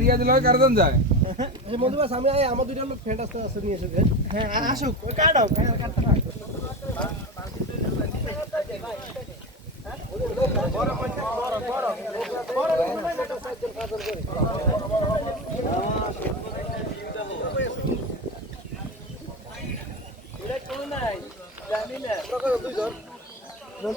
রিয়াদ লয় কারজন যায় মধুবাস আমি আমার দুইটা লোক ফ্রেন্ড আসতে নিয়ে এসে হ্যাঁ আসুক কাটাও কাটতে না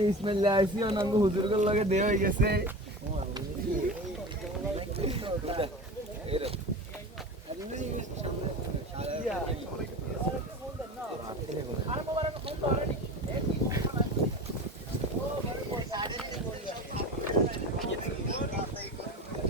ইসমাইল আইসি অনঙ্গ হুজুরগুলোর লগে দেয়া হয়ে গেছে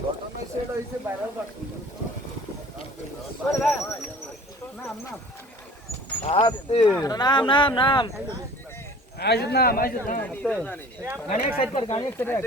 ঘটনা সেটা হইছে ভাইরাল নাম নাম আইজ নাম গাড়ি এক সাইড কর গাড়ি এক সাইড